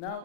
Now,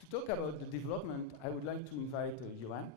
to talk about the development, I would like to invite Johan.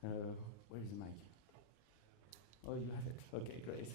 Where is the mic? Oh, you have it. Okay, great.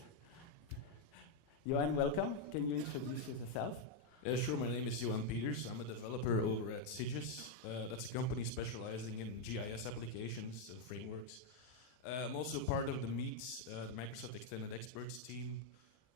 Johan, welcome. Can you introduce yourself? Yeah, sure. My name is Johan Peeters. I'm a developer over at Sigis. That's a company specializing in GIS applications and frameworks. I'm also part of the MEET, the Microsoft Extended Experts team,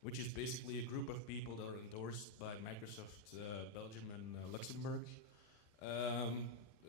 which is basically a group of people that are endorsed by Microsoft Belgium and Luxembourg.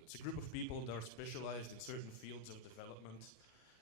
It's a group of people that are specialized in certain fields of development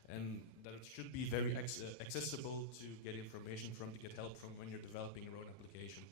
and that it should be very accessible to get information from, to get help from when you're developing your own application.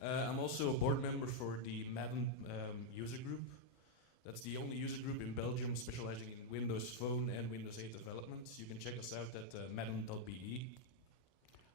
I'm also a board member for the Madden user group. That's the only user group in Belgium specializing in Windows Phone and Windows 8 development. You can check us out at madden.be.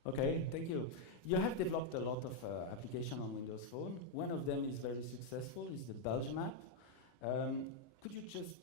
Okay, thank you. You have developed a lot of applications on Windows Phone. One of them is very successful, is the Belgium app. Could you just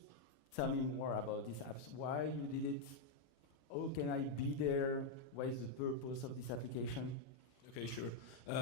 tell me more about these apps? Why you did it? How can I be there? What is the purpose of this application? Okay, sure.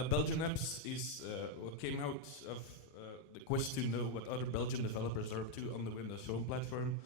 Belgian Apps is what came out of the quest to know what other Belgian developers are up to on the Windows Phone platform.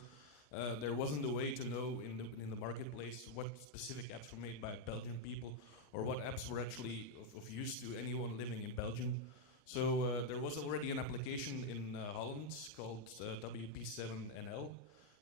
There wasn't a way to know in the marketplace what specific apps were made by Belgian people or what apps were actually of use to anyone living in Belgium. So there was already an application in Holland called WP7NL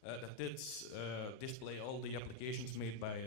that did display all the applications made by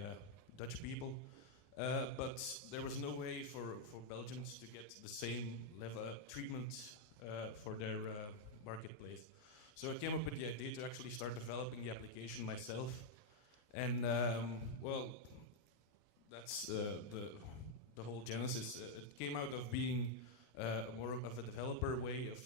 Dutch people. But there was no way for Belgians to get the same level treatment for their marketplace. So I came up with the idea to actually start developing the application myself. And well, that's the whole genesis. It came out of being more of a developer way of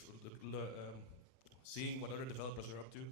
seeing what other developers are up to.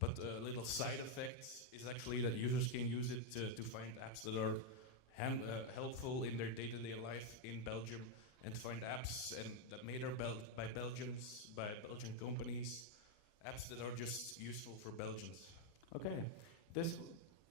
But a little side effect is actually that users can use it to find apps that are helpful in their day-to-day life in Belgium, and to find apps that made by Belgians, by Belgian companies, apps that are just useful for Belgians. Okay.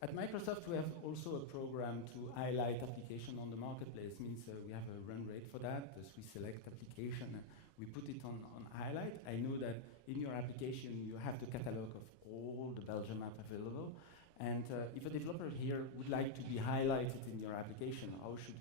At Microsoft, we have also a program to highlight application on the marketplace. Means we have a run rate for that. Thus we select application, we put it on highlight. I know that in your application you have the catalog of all the Belgium app available. And if a developer here would like to be highlighted in your application, how should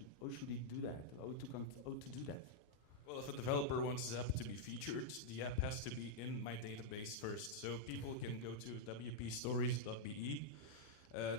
he do that? How to do that? Well, if a developer wants his app to be featured, the app has to be in my database first. So people can go to wpstories.be.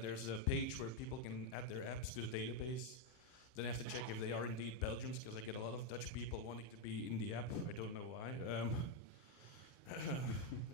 There's a page where people can add their apps to the database. Then I have to check if they are indeed Belgians, because I get a lot of Dutch people wanting to be in the app. I don't know why.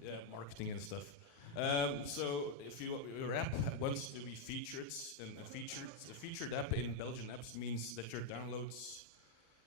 Yeah, marketing and stuff. So if your app wants to be featured, and a featured app in Belgian apps means that your downloads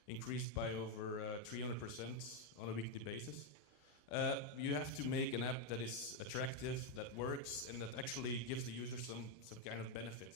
increased by over 300% on a weekly basis. You have to make an app that is attractive, that works, and that actually gives the user some kind of benefit.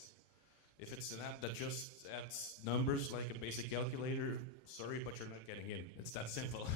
If it's an app that just adds numbers like a basic calculator, sorry, but you're not getting in. It's that simple.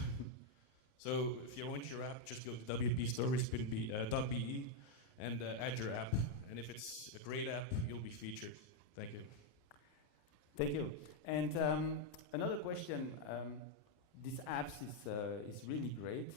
So if you want your app, just go to wpstories.be and add your app. And if it's a great app, you'll be featured. Thank you. Thank you. And another question. This apps is really great.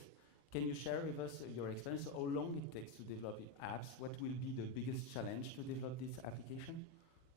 Can you share with us your experience? How long it takes to develop apps? What will be the biggest challenge to develop this application?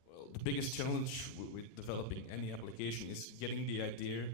Well, the biggest challenge with developing any application is getting the idea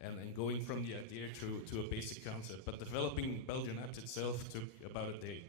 and going from the idea to a basic concept. But developing Belgian apps itself took about a day.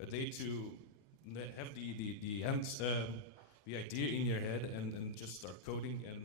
A day to have the idea in your head and just start coding, and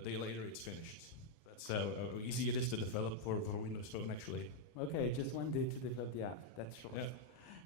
a day later it's finished. That's how easy it is to develop for Windows Phone, actually. Okay, just one day to develop the app. That's short. Yeah.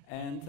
And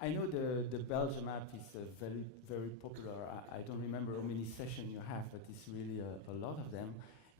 I know the Belgium app is very, very popular. I don't remember how many sessions you have, but it's really a lot of them.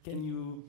Can you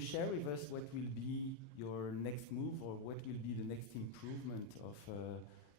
share with us what will be your next move, or what will be the next improvement of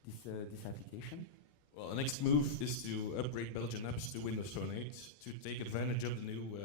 this application? Well, the next move is to upgrade Belgian apps to Windows Phone 8 to take advantage of the new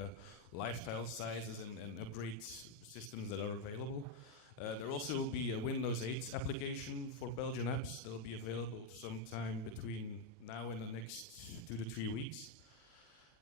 lifestyle sizes and upgrade systems that are available. There also will be a Windows 8 application for Belgian apps that will be available sometime between now and the next 2 to 3 weeks.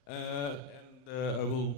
And I will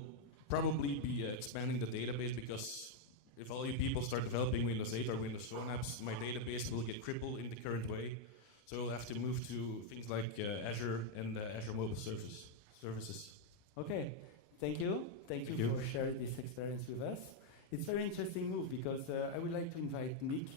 probably be expanding the database, because if all you people start developing Windows 8 or Windows Phone apps, my database will get crippled in the current way. So we'll have to move to things like Azure and Azure Mobile Services. Okay, thank you. Thank you for sharing this experience with us. It's a very interesting move, because I would like to invite Nick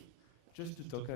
just to talk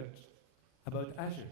about Azure.